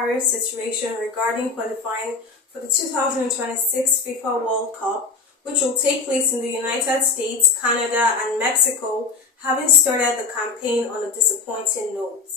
precarious situation regarding qualifying for the 2026 FIFA World Cup, which will take place in the United States, Canada, and Mexico, having started the campaign on a disappointing note.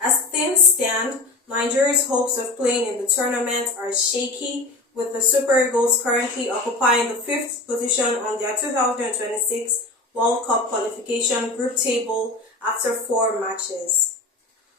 As things stand, Nigeria's hopes of playing in the tournament are shaky, with the Super Eagles currently occupying the 5th position on their 2026 World Cup qualification group table after 4 matches.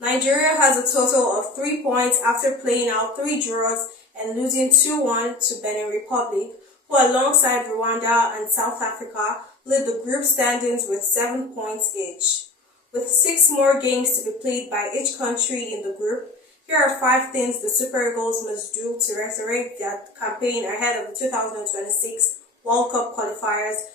Nigeria has a total of 3 points after playing out 3 draws and losing 2-1 to Benin Republic, who alongside Rwanda and South Africa lead the group standings with 7 points each. With 6 more games to be played by each country in the group, here are 5 things the Super Eagles must do to resurrect their campaign ahead of the 2026 World Cup qualifiers,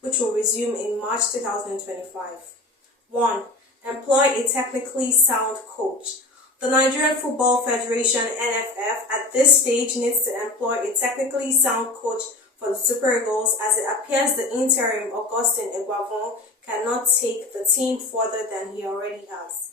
which will resume in March 2025. 1. Employ a technically sound coach. The Nigerian Football Federation (NFF) at this stage needs to employ a technically sound coach for the Super Eagles, as it appears the interim Augustin Eguavoen cannot take the team further than he already has.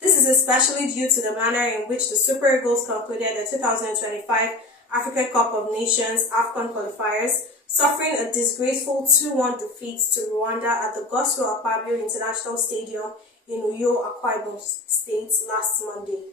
This is especially due to the manner in which the Super Eagles concluded the 2025 African Cup of Nations (AFCON) qualifiers, suffering a disgraceful 2-1 defeat to Rwanda at the Godswill Akpabio International Stadium in Uyo, Akwa Ibom State last Monday.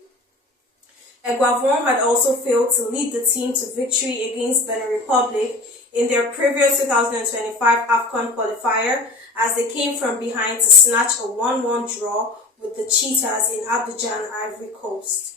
Eguavoen had also failed to lead the team to victory against Benin Republic in their previous 2025 AFCON qualifier, as they came from behind to snatch a 1-1 draw with the Cheetahs in Abidjan, Ivory Coast.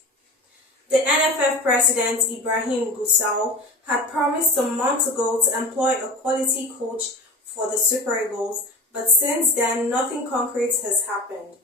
The NFF president, Ibrahim Gusau, had promised a month ago to employ a quality coach for the Super Eagles, but since then nothing concrete has happened.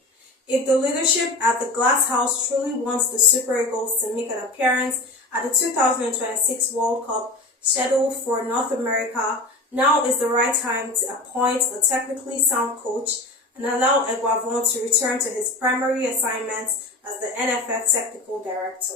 If the leadership at the Glass House truly wants the Super Eagles to make an appearance at the 2026 World Cup scheduled for North America, now is the right time to appoint a technically sound coach and allow Eguavoen to return to his primary assignments as the NFF technical director.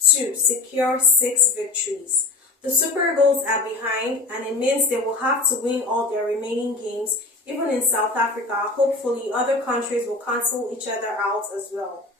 2. Secure 6 victories. The Super Eagles are behind, and it means they will have to win all their remaining games. Even in South Africa, hopefully other countries will cancel each other out as well.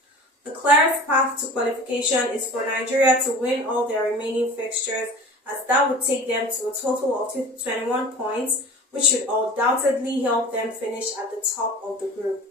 The clearest path to qualification is for Nigeria to win all their remaining fixtures, as that would take them to a total of 21 points, which should undoubtedly help them finish at the top of the group.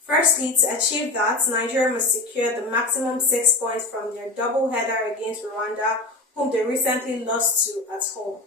Firstly, to achieve that, Nigeria must secure the maximum 6 points from their double-header against Rwanda, whom they recently lost to at home.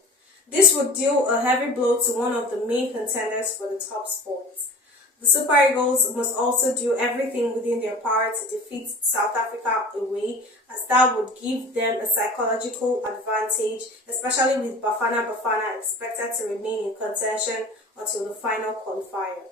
This would deal a heavy blow to one of the main contenders for the top spots. The Super Eagles must also do everything within their power to defeat South Africa away, as that would give them a psychological advantage, especially with Bafana Bafana expected to remain in contention until the final qualifier.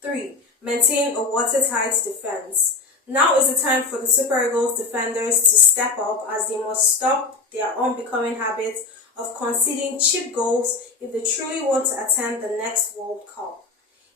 3. Maintain a watertight defense. Now is the time for the Super Eagles defenders to step up, as they must stop their unbecoming habits of conceding cheap goals if they truly want to attend the next World Cup.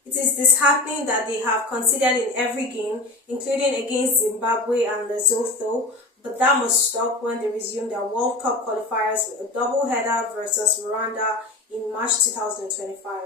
It is disheartening that they have conceded in every game, including against Zimbabwe and Lesotho, but that must stop when they resume their World Cup qualifiers with a double-header versus Rwanda in March 2025.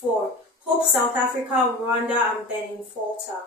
4. Hope South Africa, Rwanda, and Benin falter.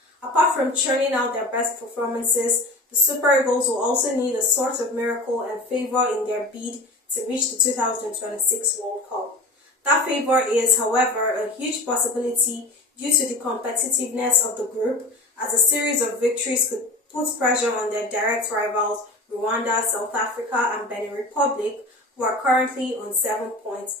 Apart from churning out their best performances, the Super Eagles will also need a sort of miracle and favor in their bid to reach the 2026 World Cup. That favor is, however, a huge possibility due to the competitiveness of the group, as a series of victories could put pressure on their direct rivals Rwanda, South Africa, and Benin Republic, who are currently on 7 points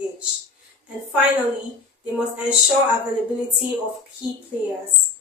each. And finally, they must ensure availability of key players.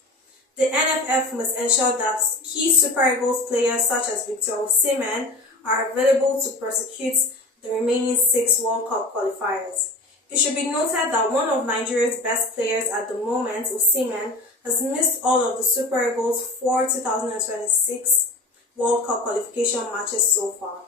The NFF must ensure that key Super Eagles players such as Victor Osimhen are available to prosecute the remaining 6 World Cup qualifiers. It should be noted that one of Nigeria's best players at the moment, Osimhen, has missed all of the Super Eagles' 4 2026 World Cup qualification matches so far.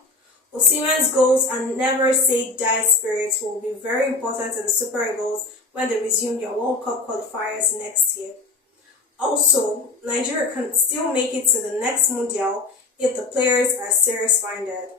Osimhen's goals and never say die spirit will be very important to the Super Eagles when they resume their World Cup qualifiers next year. Also, Nigeria can still make it to the next Mundial if the players are serious-minded.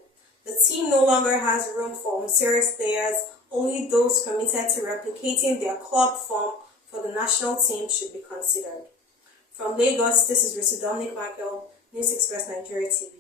The team no longer has room for unserious players. Only those committed to replicating their club form for the national team should be considered. From Lagos, this is Risa Dominic Michael. News Express Nigeria TV.